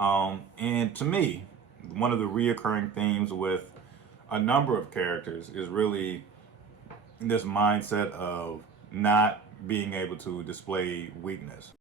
And to me, one of the reoccurring themes with a number of characters is really this mindset of not being able to display weakness.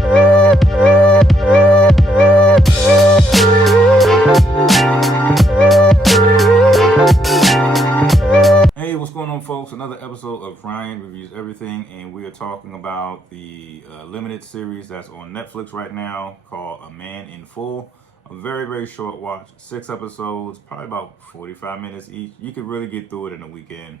Hey, what's going on, folks? Another episode of Ryan Reviews Everything, and we are talking about the limited series that's on Netflix right now called A Man in Full. A very, very short watch, 6 episodes, probably about 45 minutes each. You could really get through it in a weekend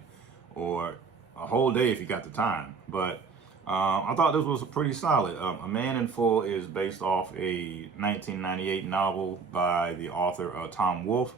or a whole day if you got the time. But I thought this was pretty solid. A Man in Full is based off a 1998 novel by the author Tom Wolfe,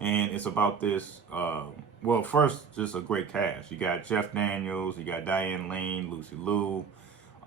and it's about this. Well, first, just a great cast. You got Jeff Daniels, you got Diane Lane, Lucy Liu,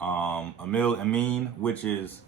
Emil Amin, which is,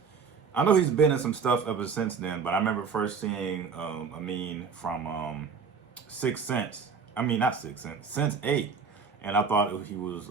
I know he's been in some stuff ever since then, but I remember first seeing Amin from Sixth Sense. I mean, not Sixth Sense, Sense8. And I thought he was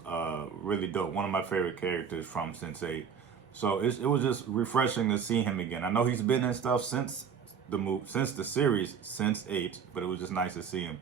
really dope. One of my favorite characters from Sense8. So it was just refreshing to see him again. I know he's been in stuff since the series Sense8, but it was just nice to see him.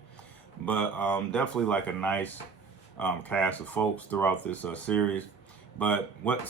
But definitely like a nice cast of folks throughout this series. But what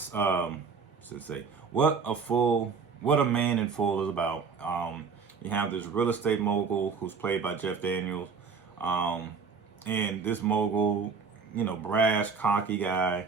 a Man in Full is about. You have this real estate mogul who's played by Jeff Daniels, and this mogul, brash, cocky guy,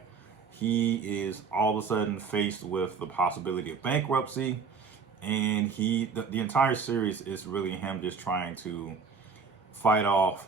he is all of a sudden faced with the possibility of bankruptcy, and the entire series is really him just trying to fight off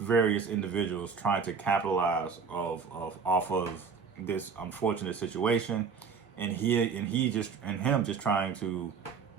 various individuals trying to capitalize off of this unfortunate situation, and him just trying to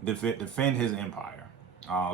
defend his empire.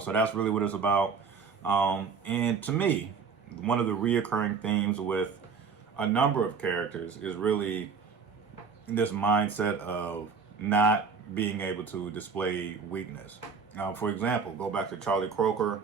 So that's really what it's about. And to me, one of the reoccurring themes with a number of characters is really this mindset of not being able to display weakness. For example, go back to Charlie Croker,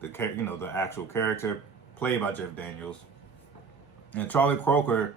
the actual character played by Jeff Daniels. And Charlie Croker,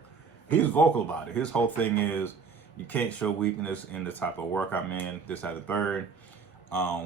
he's vocal about it. His whole thing is, you can't show weakness in the type of work I'm in, this, that, the third.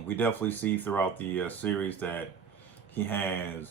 We definitely see throughout the series that he has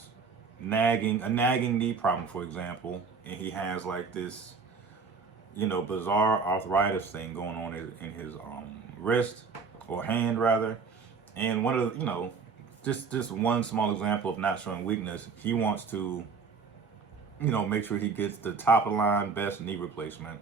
a nagging knee problem, for example, and he has like this, bizarre arthritis thing going on in his wrist or hand rather. And one of the, just one small example of not showing weakness, he wants to, make sure he gets the top of the line best knee replacement,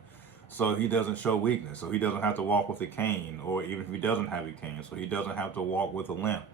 so he doesn't show weakness, so he doesn't have to walk with a cane, or even if he doesn't have a cane, so he doesn't have to walk with a limp,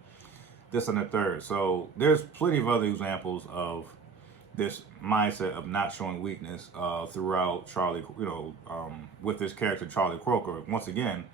this and the third. So there's plenty of other examples of this mindset of not showing weakness throughout Charlie, with this character Charlie Croker. Once again,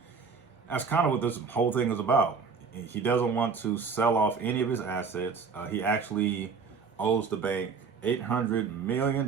that's kind of what this whole thing is about. He doesn't want to sell off any of his assets. He actually owes the bank $800 million.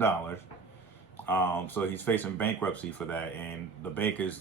So he's facing bankruptcy for that, and the bank is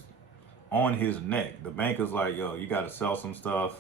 on his neck. The bank is like, yo, you got to sell some stuff,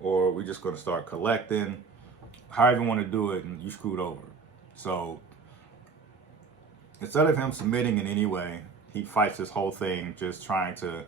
or we're just going to start collecting. However you want to do it, and you screwed over. So instead of him submitting in any way, he fights this whole thing just trying to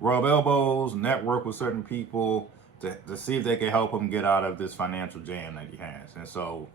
rub elbows, network with certain people to see if they can help him get out of this financial jam that he has. And so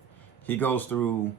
he goes through,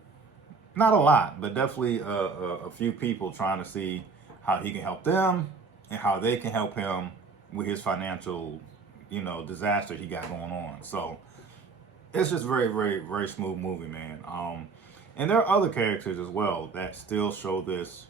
not a lot, but definitely a few people trying to see how he can help them and how they can help him with his financial, disaster he got going on. So it's just very, very, very smooth movie, man. And there are other characters as well that still show this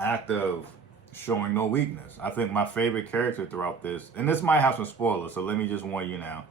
act of showing no weakness. I think my favorite character throughout this, and this might have some spoilers, so let me just warn you now.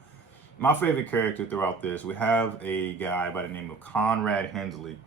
My favorite character throughout this, we have a guy by the name of Conrad Henley.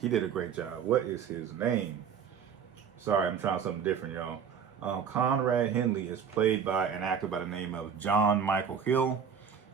He did a great job. What is his name? Sorry, I'm trying something different, y'all. Conrad Henley is played by an actor by the name of John Michael Hill,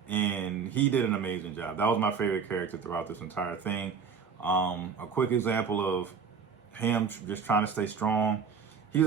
and he did an amazing job. That was my favorite character throughout this entire thing. A quick example of him just trying to stay strong. He's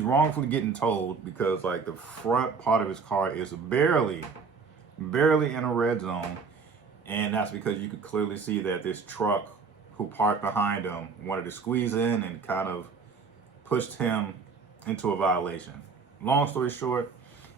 wrongfully getting told because like the front part of his car is barely in a red zone, and that's because you could clearly see that this truck who parked behind him wanted to squeeze in and kind of pushed him into a violation. Long story short,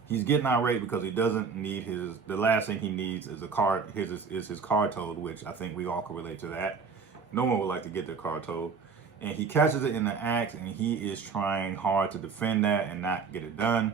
he's getting irate because he doesn't need the last thing he needs is his car towed, which I think we all can relate to that. No one would like to get their car towed. And he catches it in the act, and he is trying hard to defend that and not get it done.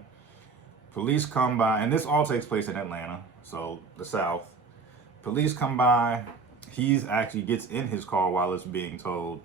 Police come by, and this all takes place in Atlanta, so the South. Police come by. He actually gets in his car while it's being towed,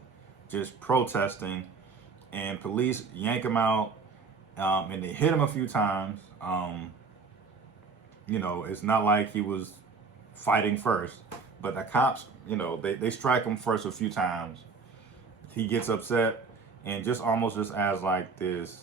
just protesting, and police yank him out, and they hit him a few times. It's not like he was fighting first, but the cops, they strike him first a few times. He gets upset, and just as like this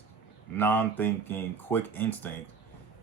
non-thinking, quick instinct,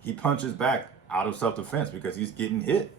he punches back out of self-defense because he's getting hit.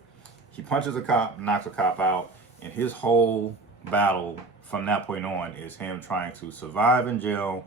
He punches a cop, knocks a cop out, and his whole battle from that point on is him trying to survive in jail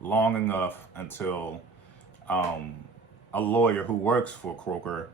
long enough until a lawyer who works for Kroker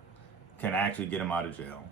can actually get him out of jail.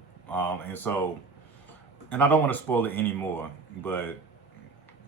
And I don't want to spoil it anymore, but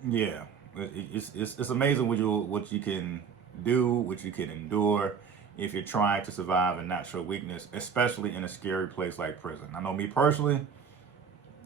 yeah, it's amazing what you can do, what you can endure if you're trying to survive and not show weakness, especially in a scary place like prison. I know me personally,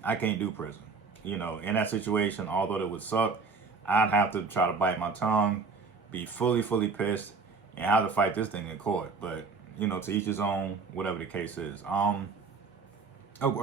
I can't do prison. In that situation, although it would suck, I'd have to try to bite my tongue, be fully pissed, and have to fight this thing in court. But, to each his own, whatever the case is. A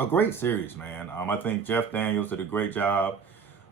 great series, man. I think Jeff Daniels did a great job.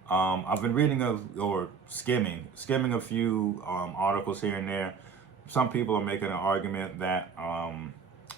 I've been reading or skimming a few articles here and there. Some people are making an argument that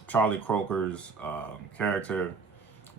Charlie Croker's character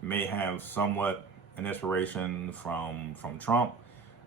may have somewhat an inspiration from Trump.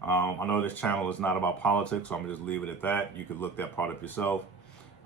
I know this channel is not about politics, so I'm gonna just leave it at that. You could look that part up yourself.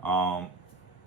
I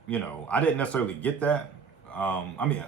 didn't necessarily get that. I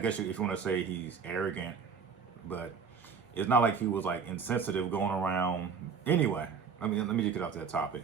guess if you want to say he's arrogant, but it's not like he was like insensitive going around. Anyway, let me just get off that topic.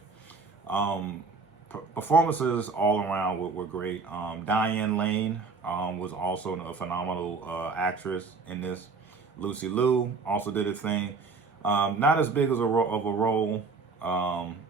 Performances all around were great. Diane Lane was also a phenomenal actress in this. Lucy Liu also did a thing. Not as big as a role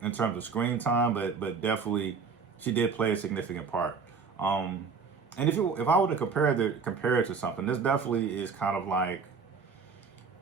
in terms of screen time, but definitely she did play a significant part. And if I were to compare it to something, this definitely is kind of like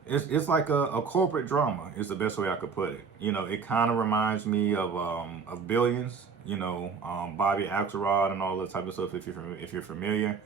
it's like a corporate drama is the best way I could put it. It kind of reminds me of Billions. Bobby Axelrod and all that type of stuff. If you're familiar,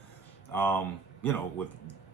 with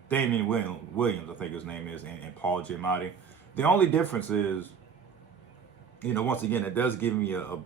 Damian Williams, I think his name is, and Paul Giamatti. The only difference is, once again, it does give me a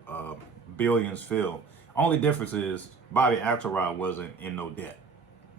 Billions feel. Only difference is Bobby Axelrod wasn't in no debt.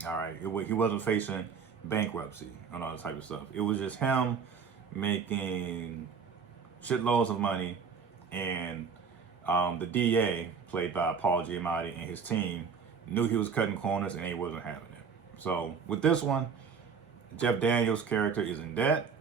All right, he wasn't facing bankruptcy and all that type of stuff. It was just him making shitloads of money, and the DA, played by Paul Giamatti, and his team knew he was cutting corners, and he wasn't having it. So with this one, Jeff Daniels' character is in debt,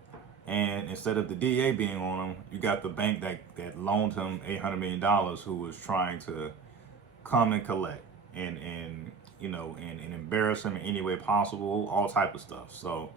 and instead of the DA being on him, you got the bank that loaned him $800 million, who was trying to come and collect and embarrass him in any way possible, all type of stuff. So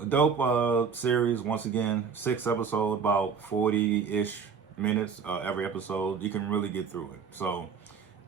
a dope series. Once again, 6 episodes, about 40-ish minutes every episode. You can really get through it. So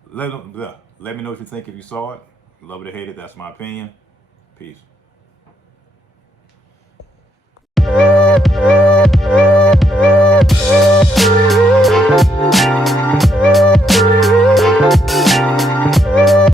let me know what you think if you saw it. Love it or hate it, that's my opinion. Peace.